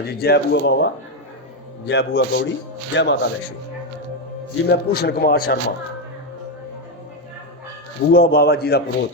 जी जय बुआ बाबा, जय बुआ कौड़ी, जय माता वैष्णो जी। मैं भूषण कुमार शर्मा बुआ बाबा जी का पुरोहित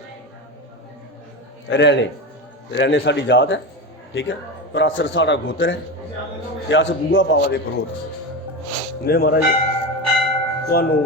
रहने साड़ी जात है, ठीक है। परासर साड़ा गोत्र है ते अस बुआ बाबा के पुरोहित। मैं महाराज तुहानू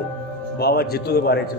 बाबा जित्तो के बारे च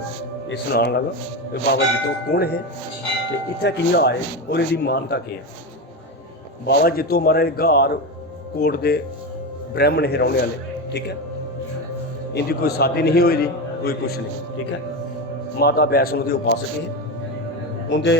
सुनान लगा कि बाबा जित्तो कौन है ते इत्थे कि'यां आए और इसकी मानता केह् है। बाबा जित्तो महाराज घार कोट दे ब्राह्मण हे रौह्ने आह्ले, ठीक है। इनकी कोई शादी नहीं हुई दी, कोई कुछ नहीं, ठीक है। माता वैष्णो के उपासक हे, उनके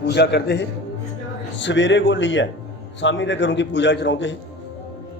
पूजा करते हे। सवेरे को लेइयै शामी तक उनकी पूजा च रौंह्दे हे,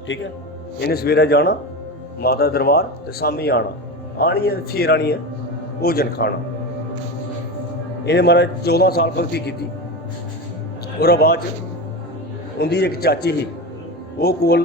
ठीक है। इन्हें सवेरे जाना माता दरबार ते शामी आना, आनी है फिर आनी है भोजन खाना। इन्हें महाराज 14 साल भगती की। और बाद उनकी एक चाची ही वो कोल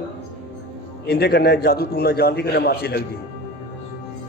इंदे कन्नै जादू टूना जानदी कन्नै मासी लगदी ही।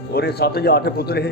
और 7 जां 8 पुत्र हे,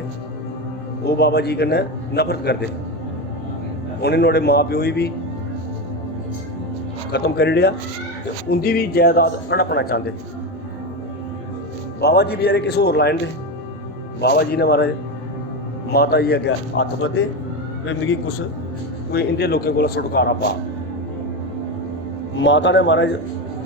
वो बाबा जी कन्नै नफरत करते। उन्हें नुआढ़े माँ प्यो भी खत्म करी ओड़ेआ ते उंदी भी जायदाद हड़पना चाहते। बाबा जी बेचारे किस होर लाइन दे। बाबा जी ने महाराज माता जी अग्गै हत्थ बद्धे कि मिगी कुछ कोई इंदे लोकें कोला छुटकारा पा। माता ने महाराज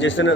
जिस दिन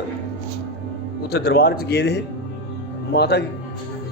उत्थे दरबार च गेदे हे, माता गी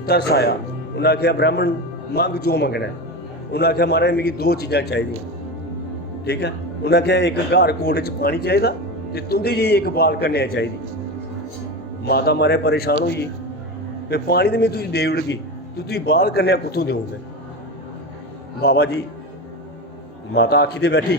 तरस आया। उन्हें आख्या ब्राह्मण मंग जो मंगना है। उन्हें आख्या महाराज मिगी 2 चीज़ां चाहिदियां, ठीक है। उन्हें आख्या एक घर कोट च पानी चाहिदा ते तुंदी जी एक बाल कन्या चाहिदी। माता महाराज परेशान होई कि पानी तो मैं तुझी दे ओड़गी, तुझी बाल कन्या कुत्थों देओगे। बाबा जी माता आखी ते बैठी।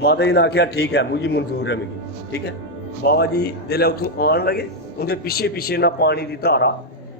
माता जी ने आख्या ठीक है मुझे मंजूर है मिगी, ठीक है। बाबा जी जिसलै उत्थों आन लगे उनके पिछे पिछे ना पानी की धारा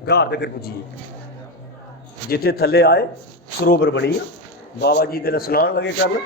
घार तक पुज्जी। जिथे थल्ले आए सरोवर बनी। बाबा जी जिसलै स्नान लगे करन,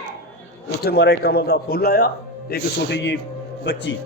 उत्थे महाराज कमल का फुल आया, एक छोटी जी बच्ची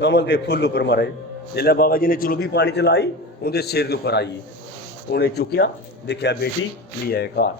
कमल के फुल उपर महाराज जिसलै बाबा जी ने चलोबी पानी च लाई उनके सिर के उपर आई। उन्हें चुकया, देखा बेटी ली आए घर।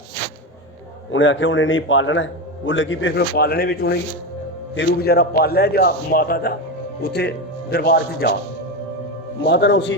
उन्हें आख्या हूँ इन्हें पालना है। वो लगी पे फिर पालने में उनेंगी। फिर वो बेचारा पालै जा माता का उत्थे दरबार च जा। माता ने उसी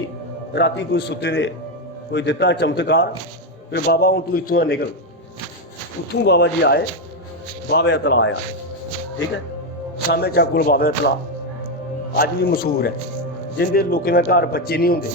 राती कोई सुते दे कोई दिता चमत्कार कि बाबा हूँ तू इत्थों निकल। उत्थों बाबा जी आए, बाबे तला आया, ठीक है। सामे चक कोल बाबे तला अज भी मशहूर है। जिंदे लोकें दे घर बच्चे नहीं होंदे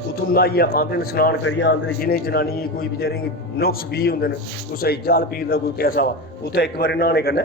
उत्थों न्हाइयै आंदे न, स्नान करियै आंदे न। जिनें जनानियें कोई बेचारे नुक्स बी होंदे न, कुसै जाल पीर दा कोई कैसा वा, उत्थै एक बारी न्हाने कन्नै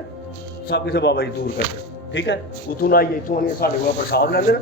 सब किश बाबा जी दूर करदे, ठीक है। उत्थों न्हाइयै इत्थों आनियै साढ़े कोला प्रसाद लैंदे न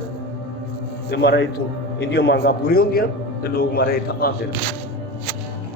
ते महाराज इत्थों इंदियां मंगां पूरियां होंदियां ते लोग महाराज इत्थै आंदे न।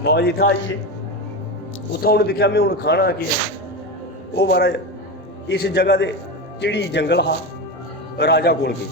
बाबा जी इत्थै आइयै उत्थों उ'नें दिक्खेआ में हून खाना केह् है। ओह् महाराज इस जगह दे चिड़ी जंगल हा, राजा कोल गे,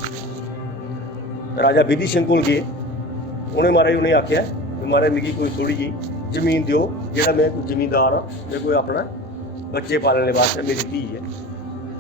राजा विधि सिंह कोल गे। उन्हें महाराज उन्हें आख्या कि महाराज मिगी कोई थोड़ी जी जमीन दिओ, जेह्ड़ा मैं कोई जमींदार हाँ, मैं कोई अपना बच्चे पालने वास्ते मेरी धी है।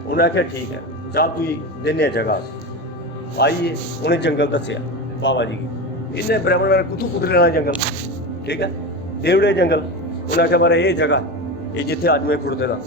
उन्हें आख्या ठीक है चल तू दिन्ने जगह। आइए उन्हें जंगल दस्सेआ बाबा जी की। इन्हें ब्राह्मण ने कुत्थों कुत्थें लेना जंगल, ठीक है। देवड़े जंगल। उन्हें आख्या महाराज ये जगह ये जिथे अज मैं खुड़ते दा।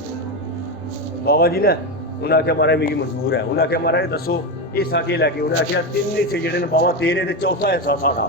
बाबा जी ने उन्हें आख्या महाराज मिगी मंजूर है। उन्हें आख्या महाराज दसो हिस्सा केह् लैके। उन्हें आख्या 3 हिस्से जेह्ड़े न बाबा तेरे ते चौथा हिस्सा साढ़ा,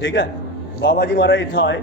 ठीक है। बाबा जी महाराज इत्थै आए।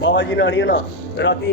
बाबा जी ने आनियै ना राती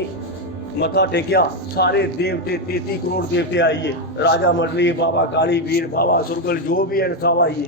मत्था टेकिया। सारे देवते 33 करोड़ देवते आइए, राजा मंडली, बाबा काली वीर, बाबा सुरगल जो भी है सब आइए।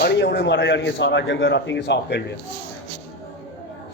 आनियै उन्हें महाराज आनियै सारा जंगल राती गी साफ करी लिया।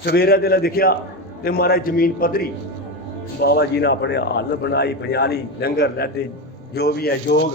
सवेरे जिसलै दिक्खेआ ते महाराज जमीन पद्धरी। बाबा जी ने अपने हल बनाई, पंजाली लंगर लैते, जो भी है जोग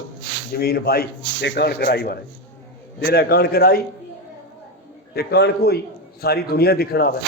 जमीन पाई ते कणक कराई। महाराज जिसलै कणक कराई ते कणक होई सारी दुनिया दिक्खन आवे।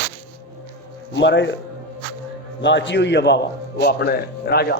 महाराज लालची होई गेआ बाबा, वो अपने राजा।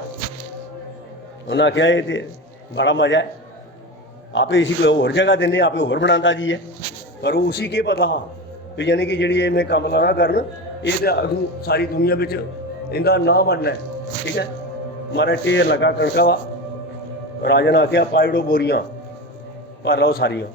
उन्हें आख्या ये ते बड़ा मजा है, आपे इसी कोई होर जगह दिन्ने, आपे होर बनांदा जी है। पर उसी केह् पता हा कि यानी कि जेह्ड़ी मैं कम्म लाना करन ये ते अदूं सारी दुनिया बिच इंदा नाम बनना है, ठीक है। महाराज ढेर लगा कणका दा। राजा ने आख्या पाई ओड़ो बोरियां, भर लो सारियां।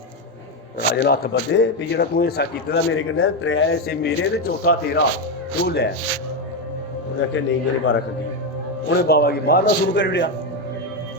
राजा ने हत्थ बद्धे भी जेह्ड़ा तूं हिस्सा कीते दा मेरे कन्नै, 3 हिस्से मेरे ते चौथा तेरा, तू लै। उन्हें आख्या नहीं मेरी मारा खंदी। उन्हें बाबा गी मारना शुरू करी ओड़ेआ,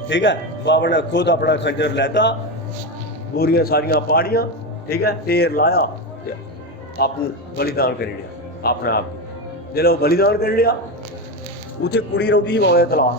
ठीक है। बाबा ने खुद अपना खंजर लैता बोरियां सारियां पाड़ियां, ठीक है, ढेर लाया ते आपू बलिदान करी लिया अपने आप को। जिसलै वो बलिदान करी लिया, उत्थे कुड़ी रौंदी ही बाबे तलाऽ,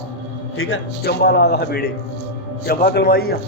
ठीक है, चंबा ला दा हा बेड़े, चंबा कलवाई आ।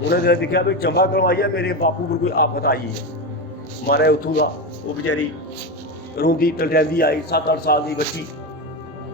उन्हें जिसलै दिक्खेआ भी चंबा कलवाई आ, मेरे बापू पर कोई आफत आई है, महाराज उत्थूं दा वो बेचारी रोंदी टलटैंदी आई, 7-8 साल की बच्ची।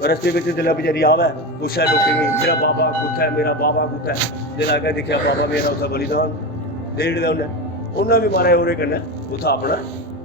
रस्ते बिच जिसलै बेचारी आवे, पुच्छे लोकें गी मेरा बाबा कुत्थै, मेरा बाबा कुत्थै। जिसलै अग्गें दिक्खेआ बाबा मेरा उत्थै बलिदान देई ओड़ेआ उन्नै भी महाराज ओह्दे कन्नै उत्थै अपना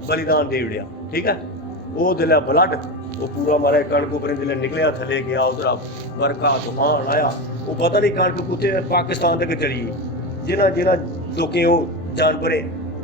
बलिदान देई ओड़ेआ, ठीक है। वो जिसलै ब्लड वो पूरा महाराज कनक उप्परें जिसलै निकलेआ, थल्ले गया, उद्धरा बरखा तूफान आया, वो पता नहीं कनक कुत्थै पाकिस्तान तक चली गेई। जिन्हां लोकें ओह् जानवरें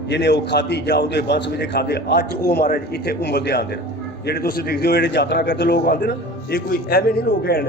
जिन्हें ओह् खाद्धी जां उं'दे वंश बिच खाद्धे, अज्ज ओह् महाराज इत्थै उंबलदे आंदे न। जेह्ड़े तुस दिखदे हो जेह्ड़े यात्रा करदे लोग आंदे ना, ये कोई ऐवें नहीं लोग हैन,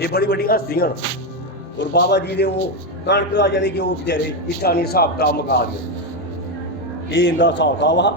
ये बड़ी बड़ी हस्तियां न। और बाबा जी ने वो कनक का यानी कि वो बेचारे इत्थै आनियै हिसाब कताब मका दिया। ये इंदा हिसाब कताब हा,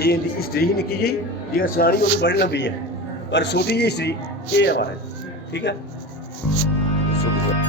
ये इंदी हिस्टरी ही निक्की जी, जि'यां सनानी ओह् बड़ी लंबी है, पर छोटी जी हिस्टरी एह् है महाराज, ठीक है। शुक्रिया।